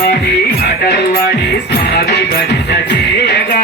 ఆటలు వాడి స్వామి భజన చేయగా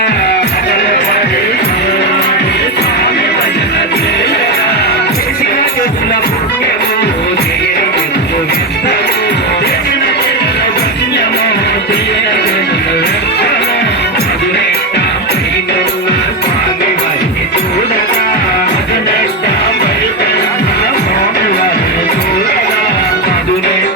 స్వామి భజన చేయగా చేసిన చేసిన పుణ్యము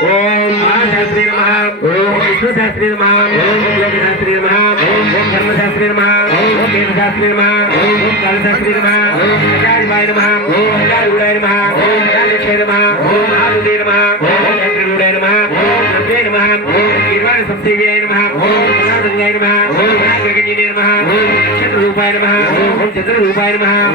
ओम महाशास्त्री नमः ओम विष्णुशास्त्री नमः ओम योगशास्त्री नमः ओम धर्मशास्त्री नमः ओम वेदशास्त्री नमः ओम कालशास्त्री नमः ओम गजाधिपाय नमः ओम गजारूढाय नमः ओम गजालक्ष्मी नमः ओम आरुदे नमः ओम चन्द्ररूढाय नमः ओम नव्ये नमः ओम गिरिवाण संसेव्याय नमः ओम महागंगाय नमः ओम नागगणिने नमः ओम नक्षत्ररूपाय नमः ओम चन्द्ररूपाय नमः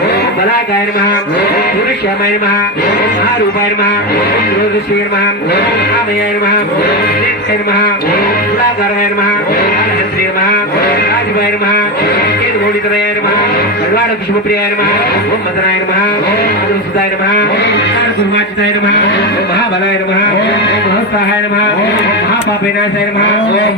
ओम बलाकाय नमः ओम सूर्यश्यामाय नमः ओम महारूपाय नमः ओम ज्योतिषे नमः ओम महामयाय नमः ओम नेत्राय नमः ओम तुलाकाराय नमः ओम कालहस्त्रे नमः ओम राजभाय नमः ओम केतुगोणितराय नमः सर्वारक्षमप्रियाय नमः ओम मदनाय नमः ओम मधुसूदाय नमः ओम कालकुर्माचिताय नमः ओम महाबलाय नमः ओम महस्ताहाय नमः ओम महापापविनाशाय नमः ओम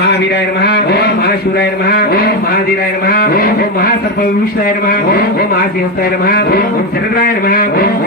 महावीराय नमः ओम महाशूराय नमः ओम महाधीराय नमः ओम महासर्पविभूषणाय नमः ओम महासिंहस्ताय नमः ओम शरद्राय नमः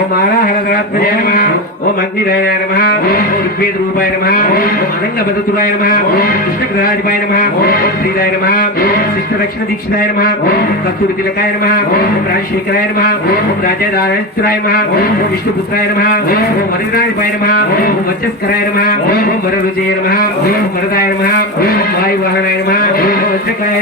ओम आराहरगणात्मजाय नमः ओम अग्निराय नमः ओम ऋग्वेद रूपाय नमः ओम अनंगबद्धुराय नमः ओम कृष्णग्रहाधिपाय नमः ओम श्रीराय नमः ओम शिष्टरक्षण दीक्षिताय नमः ओम कस्तूरितिलकाय नमः ओम राजशेखराय नमः ओम राजाधाराय नमः ओम विष्णुपुत्राय नमः ओम वरदाधिपाय नमः ओम वज्रस्कराय नमः ओम वररुचये नमः ओम वरदाय नमः ओम वायुवाहनाय नमः ओम वज्रकाय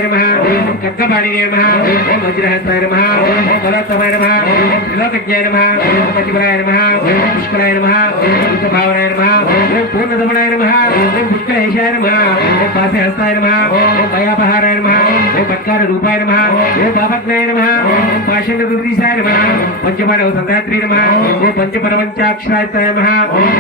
नमः ओम खड्गपाणिने नमः ओम वज्रहस्ताय नमः ओम बलोत्तमाय नमः ओम त्रिलोकज्ञाय नमः ओम पतिपराय नमः ओम पुष्कराय नमः ओम उत्तभावनाय नमः ओम पूर्णदमनाय नमः ओम पुष्करेशाय नमः ओम पाशहस्ताय नमः ओम भयापहाराय नमः ओम पत्कार रूपाय नमः ओम पापज्ञाय नमः ओम पाषण्डदुर्दिशाय नमः पंचमानव संधात्री नमः ओम पंचपरमंचाक्षराय नमः ओम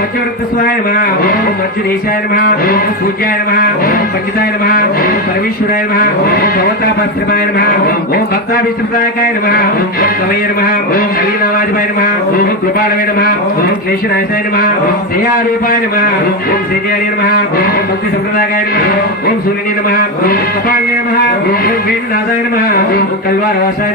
पंचवृत्तस्वाय नमः ओम अर्जुनेशाय नमः ओम पूज्याय नमः ओम पंडिताय नमः ओम परमेश्वराय नमः ओम भवतापाश्रमाय नमः ओम भक्ताभिष्टदायकाय नमः ओम कवये नमः ओम कलीनामाधिपाय नमः ओम कृपालवे नमः ओम क्लेशनाशाय नमः ओम सेयारूपाय नमः ओम सेयाय नमः ओम भक्ति संप्रदायाय नमः ओम सूर्यने नमः ओम कपालने नमः ओम वेणुनादाय नमः ओम कल्वारवासाय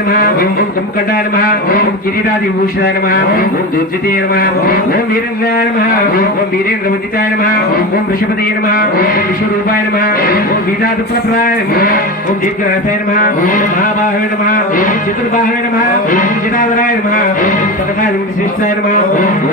नमः ओम कमकटाय नमः ओम किरीटादिभूषणाय नमः ओम दुर्जते नमः ओम वीरेन्द्राय नमः ओम वीरेन्द्रवन्दिताय नमः ओम वृषभते नमः ओम विश्वरूपाय नमः ओम वीरादप्रप्राय नमः ओम दीर्घनाथाय नमः ओम महाबाहवे नमः ओम चतुर्बाहवे नमः ओम जितावराय नमः ओम पदकालिश्रेष्ठाय नमः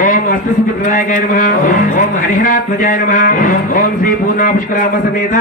ओम अस्त्रसिद्धिप्रदायकाय नमः ओम हरिहरात्मजाय नमः ओम श्री पूर्णा पुष्कराम समेत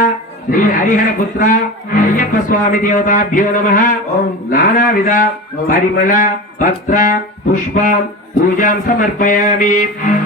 श्री हरिहर पुत्र अय्यप्प स्वामी देवताभ्यो नमः नानाविध परिमल पत्र पुष्प पूजां समर्पयामि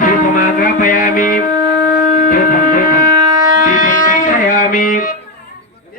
धूपमाग्रापयामि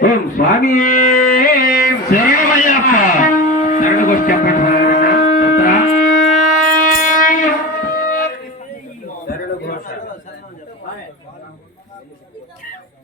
ओम स्वामी शरणमయ్యప్ప शरणगोष्ठी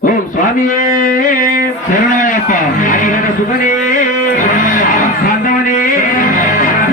ఓం స్వామి శరణయ్యప్ప హరిహర సుఖనే బాంధవనే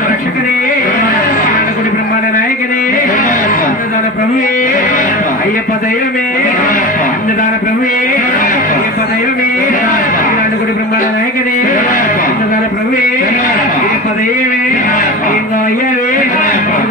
రక్షకనే ఆనకుడి బ్రహ్మాండ నాయకనే అన్నదాన ప్రభువే అయ్యప్ప దైవమే అన్నదాన ప్రభువే అయ్యప్ప దైవమే ఆనకుడి బ్రహ్మాండ నాయకనే అన్నదాన ప్రభువే అయ్యప్ప దైవమే ఏందో అయ్యావే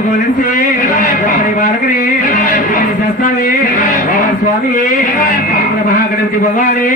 గోలించే బాలకనే శాస్త్రావే స్వామి మహాగణపతి భగవానే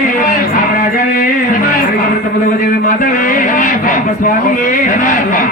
రాజావే హరికృతములదేవి మాతవే స్వామియే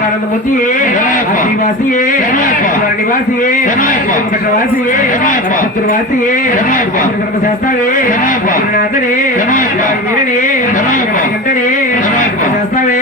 ఆనందమూర్తియే శ్రీవాసియే నివాసియే వాసియే శత్రువాసియే శాస్త్రవే నాథనే వీరనే గంటనే శాస్త్రవే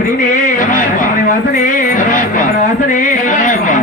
ప్రియనే వాసనే వాసనే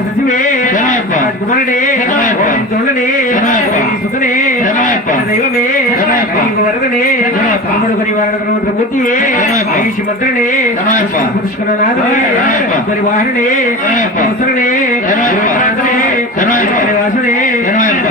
సచివే కుమారుడే చూడనే సుతనే దైవమే వరదనే అమ్మడుకొని వారమూర్తియే మహిషి మంత్రనే పుష్కరనాథనే పరివాహనే అవసరనే వాసనే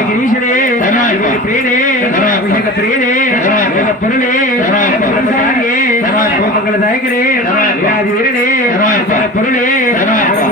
గిరీశనే ప్రియనే అభిషేక ప్రియనే పురునే మంగళదాయకనే వ్యాధి వీరనే పురునే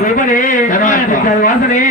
రూపనే వాసనే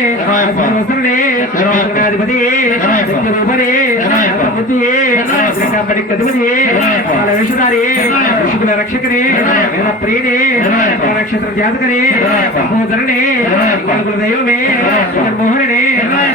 వసరనే అధిపతియే రూపనే బుద్ధియే కదుమతియే వేషధారియే ఋషుకుల రక్షకనే ప్రియనే నక్షత్ర జాతకనే సహోదరనే పలుకుల దైవమే మోహననే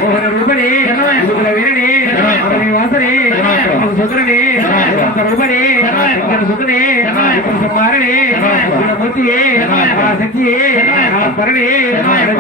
మోహన రూపనే ఋషుకుల వీరనే వాసనే సుతరనే రూపనే సుతనే సంహారణే మూర్తియే శక్తియే పరణే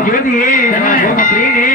జ్యోతియే ప్రియనే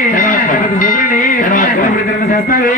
సుతరనే శాస్త్రవే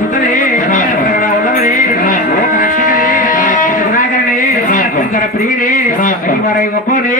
సుతనే ఉన్నవనే రక్షకనే ప్రియనే గొప్పనే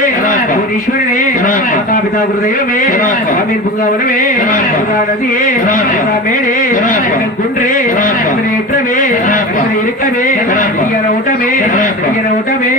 ఈశ్వరనే మాతాపితా గురుదైవమే పుంగవనమే నదియే మేడే గుండ్రే నేత్రమే ఇరుకమే ఊటమే ఊటమే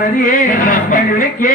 నదియే విడక్కే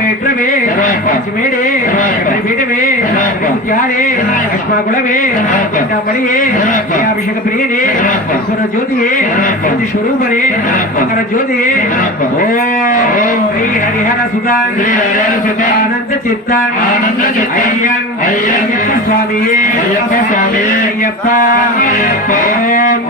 మేట్రమే మేడే పీఠమే త్యారే అశ్వాకుళమే మణియే అభిషేక ప్రియనే ఈశ్వర జ్యోతియే జ్యోతి స్వరూపనే మకర జ్యోతియే ఓం శ్రీ హరిహర సుతాన్ ఆనంద చిత్తాన్ అయ్యన్ అయ్యప్ప స్వామియే అయ్యప్ప ఓం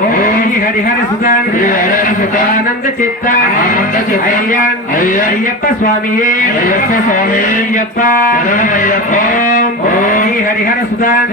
శ్రీ హరిహర సుతాన్ ఆనంద చిత్తాన్ అయ్యన్ అయ్యప్ప స్వామియే అయ్యప్ప ఓం శ్రీ హరిహర సుతాన్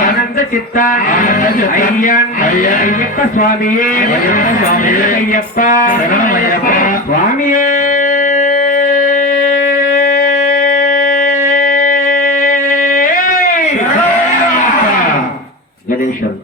ఆనంద చిత్తాన్ అయ్యన్ అయ్యప్ప స్వామియే అయ్యప్ప స్వామియే గణేశం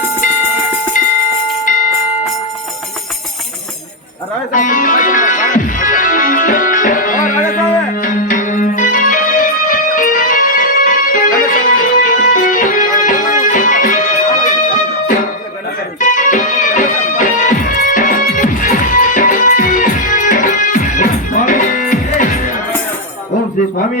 ఓం శ్రీ స్వామి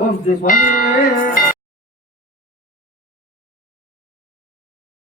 ఓం శ్రీ స్వామి